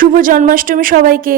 শুভ জন্মাষ্টমী সবাইকে।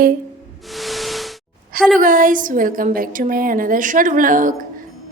Hello guys, welcome back to my another short blog.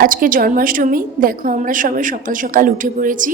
আজকে জন্মাষ্টমী। দেখো আমরা সবাই সকাল সকাল উঠে পড়েছি।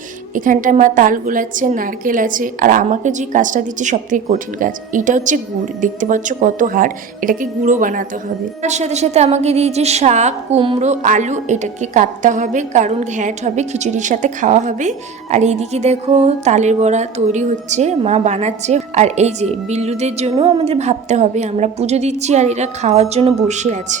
এখানটায় মা তাল গোলাচ্ছে, নারকেল আছে, আর আমাকে যে কাজটা দিচ্ছে সব থেকে কঠিন কাজ, এটা হচ্ছে গুড়। দেখতে পাচ্ছ কত হাড়, এটাকে গুঁড়ো বানাতে হবে। তার সাথে সাথে আমাকে দিয়েছে শাক, কুমড়ো, আলু, এটাকে কাটতে হবে কারণ ঘ্যাট হবে, খিচুড়ির সাথে খাওয়া হবে। আর এইদিকে দেখো তালের বড়া তৈরি হচ্ছে, মা বানাচ্ছে। আর এই যে বিল্লুদের জন্য আমাদের ভাবতে হবে, আমরা পুজো দিচ্ছি আর এরা খাওয়ার জন্য বসে আছে।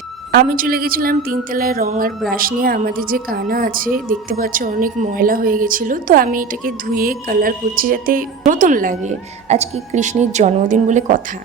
আমি চলে গেছিলাম তিনতলায় রং আর ব্রাশ নিয়ে। আমাদের যে কানা আছে দেখতে পাচ্ছ অনেক ময়লা হয়ে গেছিলো, তো আমি এটাকে ধুয়ে কালার করছি যাতে নতুন লাগে। আজকে কৃষ্ণের জন্মদিন বলে কথা।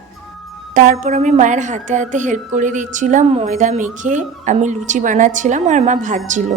তারপর আমি মায়ের হাতে হাতে হেল্প করে দিচ্ছিলাম, ময়দা মেখে আমি লুচি বানাচ্ছিলাম আর মা ভাজছিল।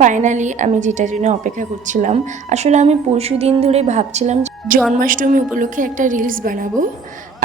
ফাইনালি আমি যেটার জন্য অপেক্ষা করছিলাম, আসলে আমি পরশু দিন ধরে ভাবছিলাম জন্মাষ্টমী উপলক্ষে একটা রিলস বানাবো,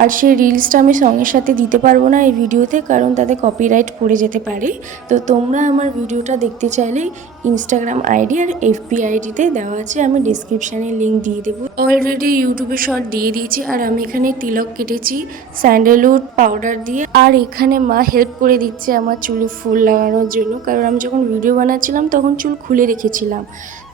আর সেই রিলসটা আমি সঙ্গের সাথে দিতে পারবো না এই ভিডিওতে, কারণ তাতে কপিরাইট পড়ে যেতে পারে। তো তোমরা আমার ভিডিওটা দেখতে চাইলে ইনস্টাগ্রাম আইডি আর এফবি আইডিতে দেওয়া আছে, আমি ডিসক্রিপশানে লিঙ্ক দিয়ে দেবো। অলরেডি ইউটিউবে শর্ট দিয়ে দিয়েছি। আর আমি এখানে তিলক কেটেছি স্যান্ডেলউড পাউডার দিয়ে, আর এখানে মা হেল্প করে দিচ্ছে আমার চুলে ফুল লাগানোর জন্য, কারণ আমি যখন ভিডিও বানাচ্ছিলাম তখন চুল খুলে রেখেছিলাম।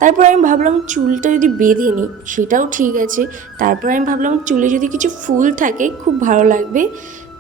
তারপর আমি ভাবলাম চুলটা যদি বেঁধে নিই সেটাও ঠিক আছে। তারপর আমি ভাবলাম চুলে যদি কিছু ফুল থাকে খুব ভালো লাগবে।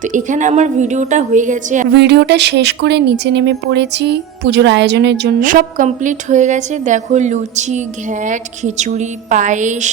তো এখানে আমার ভিডিওটা হয়ে গেছে। ভিডিওটা শেষ করে নিচে নেমে পড়েছি পুজোর আয়োজনের জন্য। সব কমপ্লিট হয়ে গেছে। দেখো লুচি, ঘ্যাট, খিচুড়ি, পায়েস,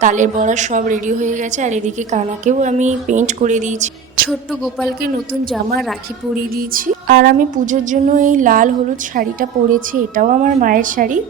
তালের বড়া সব রেডি হয়ে গেছে। আর এদিকে কানাকেও আমি পেন্ট করে দিয়েছি। ছোট্ট গোপালকে নতুন জামা রাখি পরিয়ে দিয়েছি। আর আমি পুজোর জন্য এই লাল হলুদ শাড়িটা পরেছি, এটাও আমার মায়ের শাড়ি।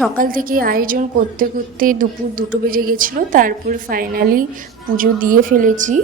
সকাল থেকে আয়োজন করতে করতে দুপুর 2টো বেজে গেছিলো। তারপরে ফাইনালি পুজো দিয়ে ফেলেছি।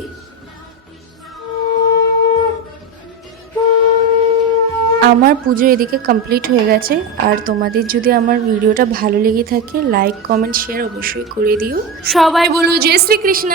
আমার পুজো এদিকে কমপ্লিট হয়ে গেছে। আর তোমাদের যদি আমার ভিডিওটা ভালো লেগে থাকে লাইক, কমেন্ট, শেয়ার অবশ্যই করে দিও। সবাই বলো জয় শ্রীকৃষ্ণ।